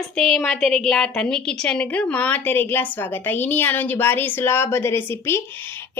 ನಮಸ್ತೆ ಮಾತೆರೆಗ್ಲ ತನ್ವಿ ಕಿಚನ್ಗೆ ಮಾತೆರೆಗ್ಲ ಸ್ವಾಗತ. ಇನಿ ಯಾನೊಂಜಿ ಬಾರಿ ಸುಲಭದ ರೆಸಿಪಿ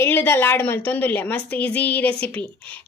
ಎಳ್ಳುದ ಲಾಡ್ ಮಲ್ತೊಂದುಲ್ಲೆ ಮಸ್ತ್ ಈಸಿ ರೆಸಿಪಿ.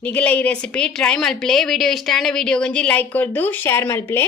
ನಿಗಲ ಈ ರೆಸಿಪಿ ಟ್ರೈ ಮಲ್ಪ್ಲೆ. ವಿಡಿಯೋ ಇಷ್ಟ ಆಂಡ ವಿಡಿಯೋ ಗೊಂಜಿ ಲೈಕ್ ಕೊರ್ದು ಶೇರ್ ಮಲ್ಪ್ಲೆ.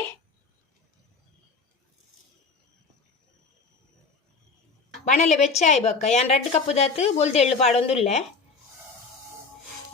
ಬಣಲೆ ಬೆಚ್ಚ ಆಯ್ಬಕ್ಕ ಯಾನ್ 2 ಕಪ್ ದಾತು ಬೊಲ್ದು ಎಳ್ಳು ಪಾಡೊಂದುಲ್ಲೆ.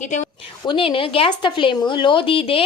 ಇದು ಉನೇನು ಗ್ಯಾಸ್ ದ ಫ್ಲೇಮ್ ಲೋ ದೀದೆ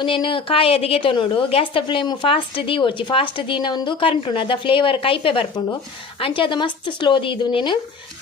ಉನೇನು ಕಾಯದಿಗೆ ತೊನೋಡು. ಗ್ಯಾಸ್ ದ ಫ್ಲೇಮ್ ಫಾಸ್ಟ್ ದಿ ಓಡ್ಚಿ ಫಾಸ್ಟ್ ದೀನ ಒಂದು ಕರೆಂಟ್ ಉಂಡು ಅದ ಫ್ಲೇವರ್ ಕೈಪೆ ಬರ್ಪುಂಡು ಅಂಚದ ಮಸ್ತ್ ಸ್ಲೋ ದೀದು ನೀನು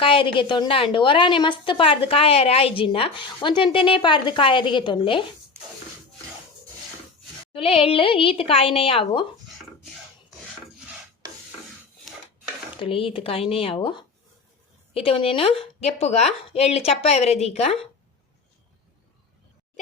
ಕಾಯದಿಗೆ ತೊಂಡ ಅಂಡು ಒರಾನೆ ಮಸ್ತ್ ಪಾಡ್ದು ಕಾಯಾರೆ ಆಯ್ಜಿಂಡ ಒಂತೆಂತೆನೇ ಪಾಡ್ದು ಕಾಯದಿಗೆ ತೊಂದ್ಲೆ ತುಲೆ ಎಳ್ಳು ಈತ್ ಕಾಯಿನೇ ಯಾವು ತುಲೆ ಈತ್ ಕಾಯಿನೇ ಯಾವು ಈತೆ ಒಂದೇನು ಗೆಪ್ಪುಗ ಎಳ್ಳು ಚಪ್ಪ ಎವರೆದೀಕ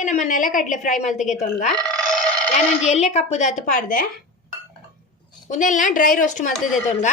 ನಮ್ಮ ನೆಲಕಡ್ಲೆ ಫ್ರೈ ಮಲ್ತಿಗೆ ತೊಂಗ ನಾನೊಂದು ಎಲ್ಲೆ ಕಪ್ಪುದಾತು ಪಾಡ್ದೆ ಉನೆಲ್ನ ಡ್ರೈ ರೋಸ್ಟ್ ಮಲ್ತಿದೆ ತೊಂಗ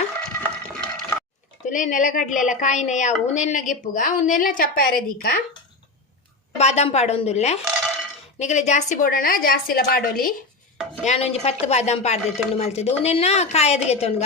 ತುಲೆ ನೆಲಕಡ್ಲೆ ಎಲ್ಲ ಕಾಯಿನ ಯಾವ ಉನೆಲ್ನ ಗೆಪ್ಪುಗ ಉನೆಲ್ನ ಚಪ್ಪ ಎರೆದೀಕ ಬಾದಾಮ್ ಪಾಡೊಂದುಲ್ಲೆ ನಿಗಲೆ ಜಾಸ್ತಿ ಬೋಡೋಣ ಜಾಸ್ತಿ ಇಲ್ಲ ಪಾಡೋಲಿ. ನಾನೊಂದು 10 ಬಾದಾಮ್ ಪಾಡ್ದೆ ತುಂಡು ಮಲ್ತಿದ್ದು ಉನೆಲ್ನ ಕಾಯದಿಗೆ ತೊಂಗ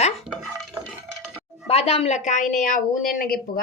ಬಾದಾಮ್ಲ ಕಾಯಿನ ಯಾವ ಉನೆಲ್ನ ಗೆಪ್ಪುಗ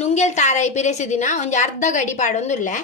ನುಂಗೆಲ್ ತಾರಾಯಿ ಪಿರೆಸಿದಿನ ಒಂದು ಅರ್ಧ ಗಡಿ ಪಾಡೊಂದುಲ್ಲೆ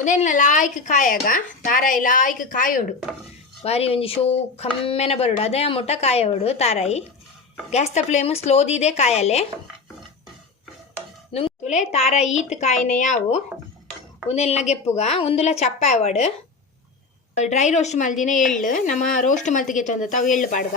ಉನೆಲ್ನ ಲಾಯ್ಕ್ ಕಾಯಾಗ ತಾರಾಯಿ ಲಾಯ್ಕ್ ಕಾಯೋಡು ಬಾರಿ ಒಂಜಿ ಶೋ ಕಮ್ಮೆನ ಬರೋಡು ಅದೇ ಮುಟ್ಟ ಕಾಯೋಡು ತಾರಾಯಿ. ಗ್ಯಾಸ್ ದ ಫ್ಲೇಮ್ ಸ್ಲೋ ದೀದೆ ಕಾಯಲೆ ತುಲೆ ತಾರಾಯಿ ಈತ್ ಕಾಯಿನ ಯಾವು ಉನೆಲ್ನ ಗೆಪ್ಪುಗ ಒಂದುಲ ಚಪ್ಪ ಆವಾಡು ಡ್ರೈ ರೋಸ್ಟ್ ಮಲ್ದಿನ ಎಳ್ಳು ನಮ್ಮ ರೋಸ್ಟ್ ಮಲ್ತಿಗೆ ತೊಂದ ತಾವು ಎಳ್ಳು ಪಾಡ್ಗ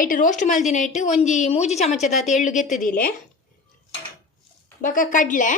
ಐಟ್ ರೋಸ್ಟ್ ಮಲ್ದಿನ ಇಟ್ಟು ಒಂಜಿ 3 ಚಮಚದಾತ ಎಳ್ಳು ಗೆತ್ತದಿಲೆ ಬಕ ಕಡ್ಲೆ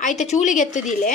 ಆಯ್ತ ಚೂಳಿಗೆ ಎತ್ತದಿಲೆ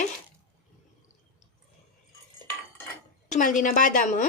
ಮಲ್ದಿನ ಬಾದಾಮು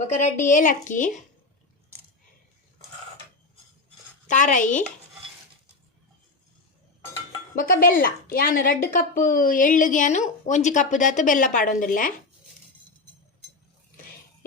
ಬಕ ರಡ್ಡಿ ಏಲಕ್ಕಿ ತಾರಾಯಿ ಬಕ ಬೆಲ್ಲ ಯಾನು 2 ಕಪ್ ಎಳ್ಳಿಗೆ ಯಾನು 1 ಕಪ್ ದಾತು ಬೆಲ್ಲ ಪಾಡೊಂದುಲ್ಲೆ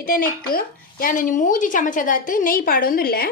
ಇತನೆಕ್ ಯಾನು 3 ಚಮಚದಾತು ನೆಯ್ ಪಾಡೊಂದುಲ್ಲೆ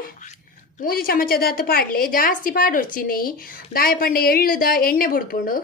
3 ಚಮಚದಾತು ಪಾಡ್ಲೆ ಜಾಸ್ತಿ ಪಾಡೊಡ್ಚಿ ನೆಯ್ ದಾಯ ಪಂಡೆ ಎಳ್ಳುದ ಎಣ್ಣೆ ಬುಡ್ಪುಂಡು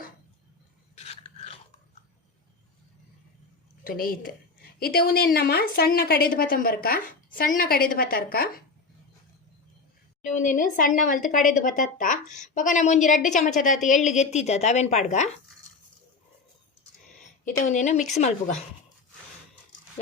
ತುಲೆ ಈತ ಈತ ಉನೇನು ನಮ್ಮ ಸಣ್ಣ ಕಡೆದು ಪತಂಬರ್ಕ ಸಣ್ಣ ಕಡೆದು ಪತರ್ಕ ಉನೇನು ಸಣ್ಣ ಮಲ್ತು ಕಡೆದು ಪತತ್ತ ಬಕ ನಮ್ಮ ಒಂಜಿ 2 ಚಮಚದಾತು ಎಳ್ಳಿಗೆ ಎತ್ತಿತ್ತ ಅವೇನು ಪಾಡ್ಗ ಈತ ಉನೇನು ಮಿಕ್ಸ್ ಮಲ್ಪುಗ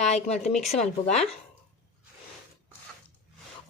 ಲಾಯ್ಕ್ ಮಲ್ತು ಮಿಕ್ಸ್ ಮಲ್ಪುಗ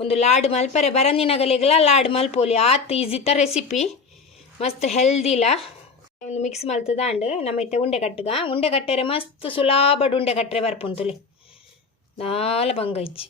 ಒಂದು ಲಾಡ್ ಮಲ್ಪರೆ ಬರಂದಿನಗಲಿಗೆಲ್ಲ ಲಾಡ್ ಮಲ್ಪೋಲಿ ಆತ್ ಈಜಿತ್ತ ರೆಸಿಪಿ ಮಸ್ತ್ ಹೆಲ್ದಿಲ ಒಂದು ಮಿಕ್ಸ್ ಮಲ್ತದ ಅಂಡ್ ನಮ್ಮ ಇತ್ತೆ ಉಂಡೆ ಕಟ್ಟರೆ ಮಸ್ತ್ ಸುಲಾಬಡ್ ಉಂಡೆ ಕಟ್ಟರೆ ಬರ್ಪುಂತುಲಿ ನಾಲ ಬಂಗ ಇಚ್ಚಿ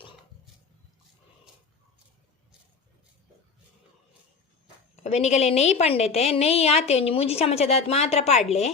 ಬೆನಿಗಲೆ ನೆಯ್ ಪಂಡೆತೆ ನೆಯ್ ಆತೆ ಒಂಜಿ 3 ಚಮಚದಾತ್ ಮಾತ್ರ ಪಾಡ್ಲೆ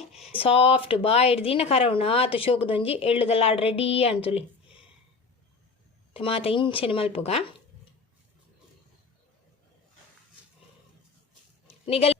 ಸಾಫ್ಟ್ ಬಾಯ್ಡ್ ದಿನ ಕರವಣ ಆತ ಶೋಕದೊಂಜಿ ಎಳ್ಳುದ ಲಾಡ್ ರೆಡಿ ಅಂತುಲಿ ಮಾತ ಇಂಚನೆ ಮಲ್ಪುಗ ನಿಗಲ್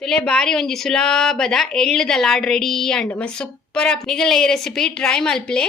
ತುಲೆ ಬಾರಿ ಒಂಜಿ ಸುಲಭದ ಎಳ್ಳುದ ಲಾಡ್ ರೆಡಿ ಅಂಡ್ ಮಸ್ತ್ ಸೂಪರ್ ನಿಗಲ ಈ ರೆಸಿಪಿ ಟ್ರೈ ಮಲ್ಪ್ಲೆ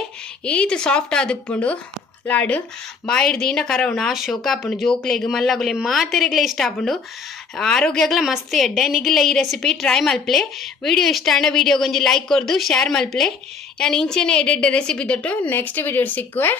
ಈತ್ ಸಾಫ್ಟ್ ಆದುಪ್ಪುಂಡು ಲಾಡು ಬಾಯಿಡ್ ದೀಂಡ ಕರವಣ ಶೋಕಾಪುಂಡು ಜೋಕ್ಲೆಗ್ ಮಲ್ಲಗುಲೆ ಮಾತೆರೆಗ್ಲೆ ಇಷ್ಟ ಆಪುಂಡು ಆರೋಗ್ಯಗ್ಲ ಮಸ್ತ್ ಎಡ್ಡೆ. ನಿಗಿಲ್ಲ ಈ ರೆಸಿಪಿ ಟ್ರೈ ಮಲ್ಪ್ಲೆ. ವಿಡಿಯೋ ಇಷ್ಟ ಆಂಡ ವಿಡಿಯೋ ಗೊಂಜಿ ಲೈಕ್ ಕೊರ್ದು ಶೇರ್ ಮಲ್ಪ್ಲೆ. ಯಾನ್ ಇಂಚೆನೆ ಎಡ್ಡೆ ರೆಸಿಪಿ ದೊಟ್ಟು ನೆಕ್ಸ್ಟ್ ವಿಡಿಯೋ ಸಿಕ್ಕುವೆ.